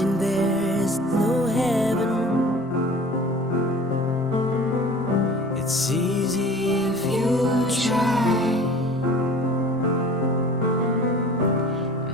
Imagine there's no heaven. It's easy if you try.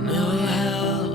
No hell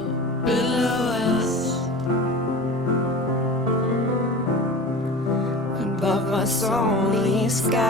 below us. Above us only sky.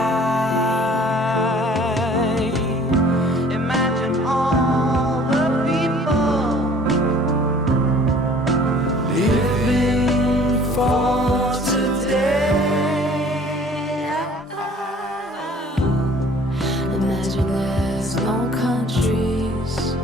Imagine all the people living for today. Imagine there's no countries.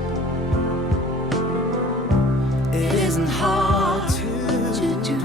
It isn't hard to do.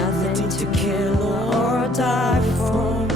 Nothing to kill or die for,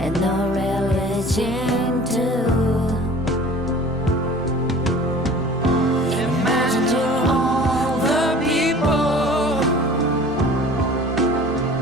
and no religion too. Imagine all the people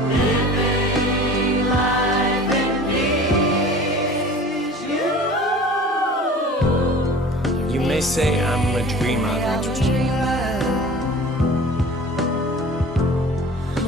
living life in peace. You may say I'm a dreamer,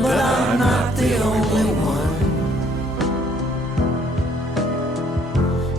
but I'm not the only one.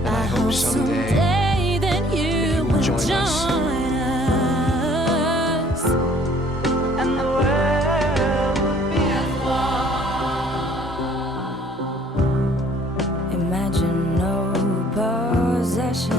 I hope someday Then you will join us. us, and the world will be as one. Imagine no possessions.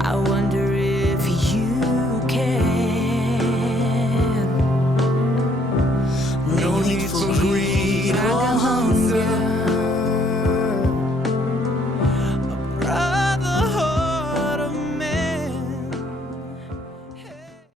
I wonder if you can. No need for greed or